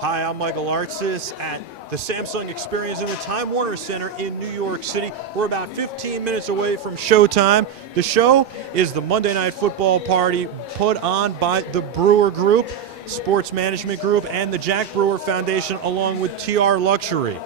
Hi, I'm Michael Artsis at the Samsung Experience in the Time Warner Center in New York City. We're about 15 minutes away from showtime. The show is the Monday Night Football party put on by the Brewer Group, Sports Management Group, and the Jack Brewer Foundation, along with TR Luxury,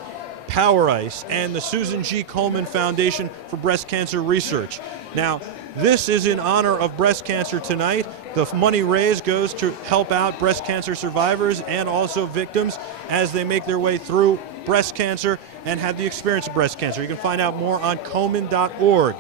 Power Ice, and the Susan G. Komen Foundation for Breast Cancer Research. Now, this is in honor of breast cancer tonight. The money raised goes to help out breast cancer survivors and also victims as they make their way through breast cancer and have the experience of breast cancer. You can find out more on Komen.org.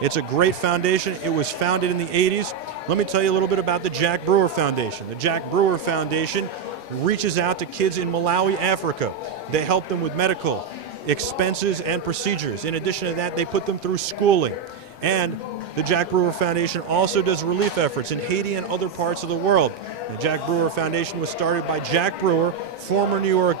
It's a great foundation. It was founded in the 80s. Let me tell you a little bit about the Jack Brewer Foundation. The Jack Brewer Foundation reaches out to kids in Malawi, Africa. They help them with medical expenses and procedures. In addition to that, they put them through schooling. And the Jack Brewer Foundation also does relief efforts in Haiti and other parts of the world. The Jack Brewer Foundation was started by Jack Brewer, former New York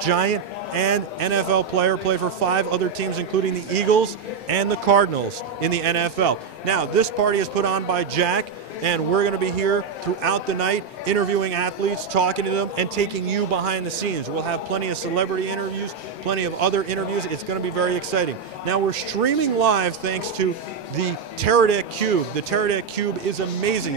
Giant and NFL player, played for 5 other teams, including the Eagles and the Cardinals in the NFL. Now, this party is put on by Jack, and we're going to be here throughout the night interviewing athletes, talking to them, and taking you behind the scenes. We'll have plenty of celebrity interviews, plenty of other interviews. It's going to be very exciting. Now, we're streaming live thanks to the Teradek Cube. The Teradek Cube is amazing.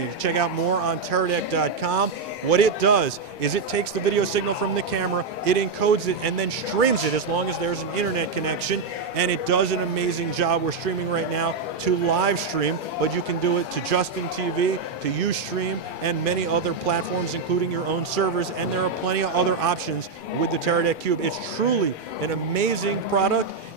You can check out more on teradek.com. What it does is it takes the video signal from the camera, it encodes it, and then streams it as long as there's an internet connection, and it does an amazing job. We're streaming right now to live stream, but you can do it to Justin TV, to Ustream, and many other platforms, including your own servers, and there are plenty of other options with the Teradek Cube. It's truly an amazing product,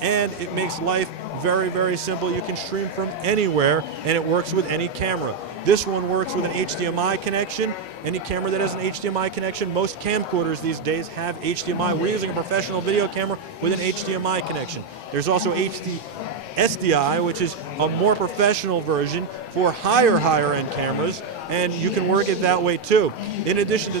and it makes life very, very simple. You can stream from anywhere, and it works with any camera. This one works with an HDMI connection. Any camera that has an HDMI connection, most camcorders these days have HDMI. We're using a professional video camera with an HDMI connection. There's also SDI, which is a more professional version for higher end cameras, and you can work it that way too. In addition to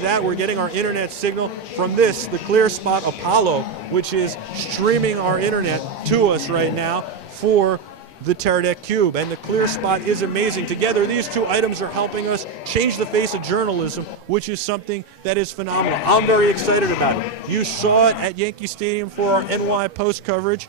that, we're getting our internet signal from this, the ClearSpot Apollo, which is streaming our internet to us right now for the Teradek Cube, and the ClearSpot is amazing. Together, these two items are helping us change the face of journalism, which is something that is phenomenal. I'm very excited about it. You saw it at Yankee Stadium for our NY Post coverage,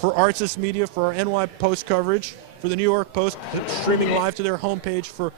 for Artsis Media for our NY Post coverage, for the New York Post streaming live to their homepage for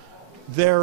their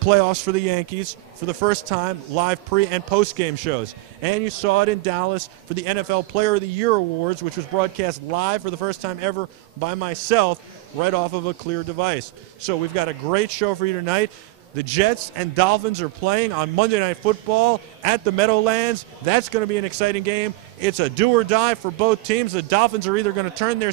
playoffs for the Yankees for the first time, live pre- and post-game shows. And you saw it in Dallas for the NFL Player of the Year Awards, which was broadcast live for the first time ever by myself right off of a Clear device. So we've got a great show for you tonight. The Jets and Dolphins are playing on Monday Night Football at the Meadowlands. That's going to be an exciting game. It's a do or die for both teams. The Dolphins are either going to turn their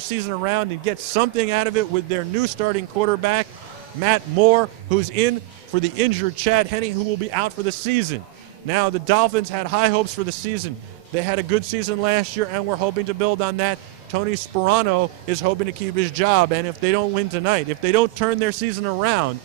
season around and get something out of it with their new starting quarterback, Matt Moore, who's in for the injured Chad Henne, who will be out for the season. Now, the Dolphins had high hopes for the season. They had a good season last year, and we're hoping to build on that. Tony Sperano is hoping to keep his job, and if they don't win tonight, if they don't turn their season around,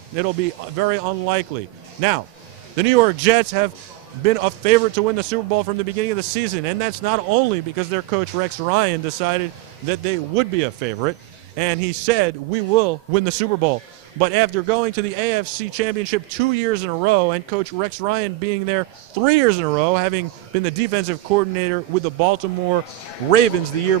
it'll be very unlikely. Now, the New York Jets have been a favorite to win the Super Bowl from the beginning of the season, and that's not only because their coach Rex Ryan decided that they would be a favorite, and he said, we will win the Super Bowl. But after going to the AFC Championship 2 years in a row, and Coach Rex Ryan being there 3 years in a row, having been the defensive coordinator with the Baltimore Ravens the year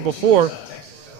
before,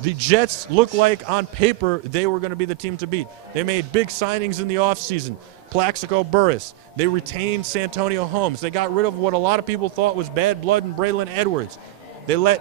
the Jets looked like on paper they were going to be the team to beat. They made big signings in the offseason. Plaxico Burress. They retained Santonio Holmes. They got rid of what a lot of people thought was bad blood in Braylon Edwards. They let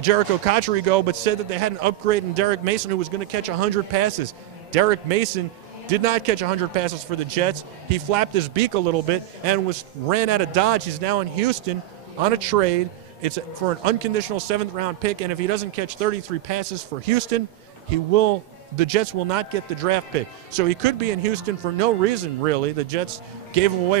Jericho Cotchery go, but said that they had an upgrade in Derek Mason, who was going to catch 100 passes. Derek Mason did not catch 100 passes for the Jets. He flapped his beak a little bit and ran out of Dodge. He's now in Houston on a trade. It's for an unconditional 7th-round pick, and if he doesn't catch 33 passes for Houston, the Jets will not get the draft pick. So he could be in Houston for no reason, really. The Jets gave him away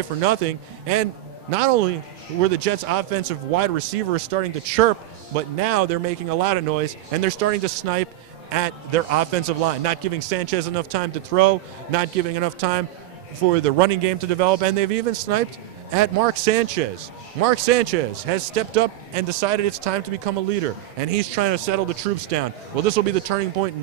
for nothing. And not only were the Jets' offensive wide receivers starting to chirp, but now they're making a lot of noise, and they're starting to snipe at their offensive line, not giving Sanchez enough time to throw, not giving enough time for the running game to develop, and they've even sniped at Mark Sanchez. Mark Sanchez has stepped up and decided it's time to become a leader, and he's trying to settle the troops down. Well, this will be the turning point in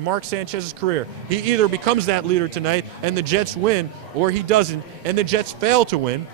Mark Sanchez's career. He either becomes that leader tonight and the Jets win, or he doesn't and the Jets fail to win.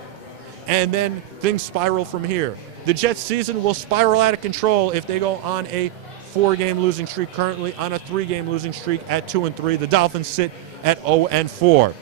and then things spiral from here. The Jets' season will spiral out of control if they go on a 4-game losing streak, currently on a 3-game losing streak at 2-3. The Dolphins sit at 0-4.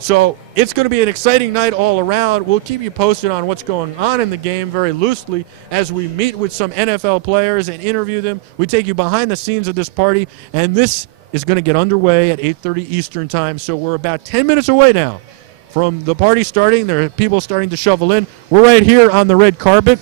So it's going to be an exciting night all around. We'll keep you posted on what's going on in the game very loosely as we meet with some NFL players and interview them. We take you behind the scenes of this party, and this is going to get underway at 8:30 Eastern time. So we're about 10 minutes away now from the party starting. There are people starting to shovel in. We're right here on the red carpet,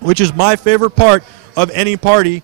which is my favorite part of any party.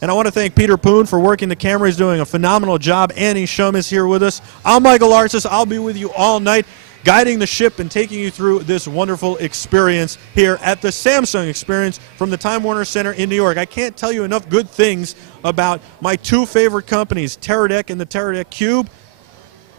And I want to thank Peter Poon for working the camera. He's doing a phenomenal job. Annie Shum is here with us. I'm Michael Arcis. I'll be with you all night, guiding the ship and taking you through this wonderful experience here at the Samsung Experience from the Time Warner Center in New York. I can't tell you enough good things about my two favorite companies, Teradek and the Teradek Cube,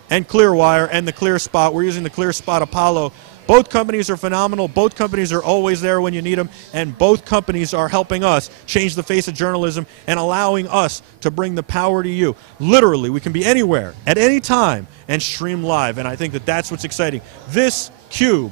and Clearwire and the ClearSpot. We're using the ClearSpot Apollo. Both companies are phenomenal. Both companies are always there when you need them, and both companies are helping us change the face of journalism and allowing us to bring the power to you. Literally, we can be anywhere at any time and stream live, and I think that that's what's exciting. This Cube,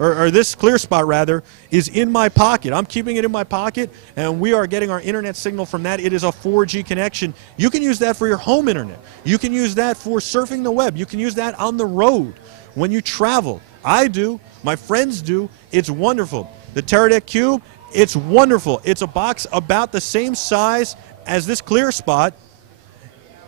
or this ClearSpot rather, is in my pocket. I'm keeping it in my pocket, and we are getting our internet signal from that. It is a 4G connection. You can use that for your home internet. You can use that for surfing the web. You can use that on the road when you travel. I do. My friends do. It's wonderful. The Teradek Cube, it's wonderful. It's a box about the same size as this ClearSpot.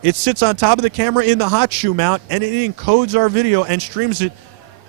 It sits on top of the camera in the hot shoe mount, and it encodes our video and streams it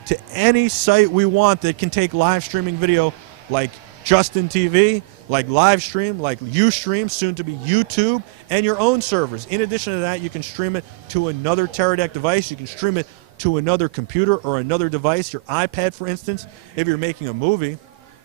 to any site we want that can take live streaming video, like Justin TV, like Livestream, like Ustream, soon to be YouTube, and your own servers. In addition to that, you can stream it to another Teradek device. You can stream it to another computer or another device, your iPad, for instance. If you're making a movie,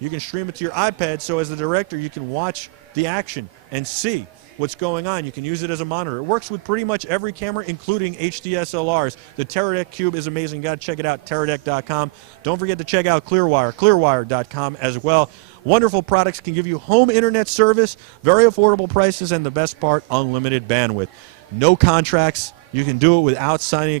you can stream it to your iPad, so as the director, you can watch the action and see what's going on. You can use it as a monitor. It works with pretty much every camera, including HDSLRs. The Teradek Cube is amazing. Got to check it out, teradek.com. Don't forget to check out Clearwire, clearwire.com as well. Wonderful products, can give you home internet service, very affordable prices, and the best part, unlimited bandwidth. No contracts. You can do it without signing a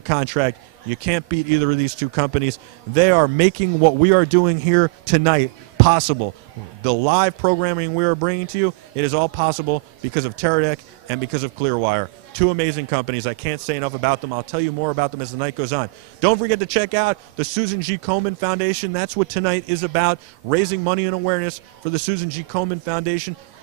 contract. You can't beat either of these two companies. They are making what we are doing here tonight possible. The live programming we are bringing to you, it is all possible because of Teradek and because of Clearwire. Two amazing companies. I can't say enough about them. I'll tell you more about them as the night goes on. Don't forget to check out the Susan G. Komen Foundation. That's what tonight is about, raising money and awareness for the Susan G. Komen Foundation,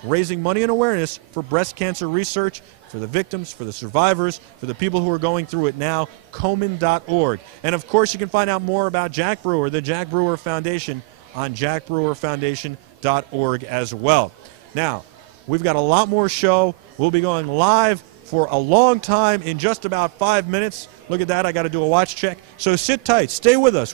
raising money and awareness for breast cancer research, for the victims, for the survivors, for the people who are going through it now, Komen.org. And of course, you can find out more about Jack Brewer, the Jack Brewer Foundation, on jackbrewerfoundation.org as well. Now, we've got a lot more show. We'll be going live for a long time in just about 5 minutes. Look at that, I got to do a watch check. So sit tight, stay with us.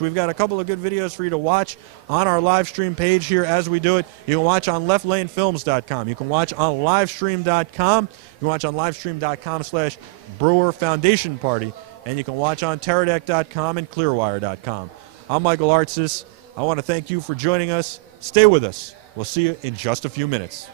We've got a couple of good videos for you to watch on our live stream page here as we do it. You can watch on leftlanefilms.com. You can watch on livestream.com. You can watch on livestream.com/Brewer Foundation Party. And you can watch on teradek.com and clearwire.com. I'm Michael Arcis. I want to thank you for joining us. Stay with us. We'll see you in just a few minutes.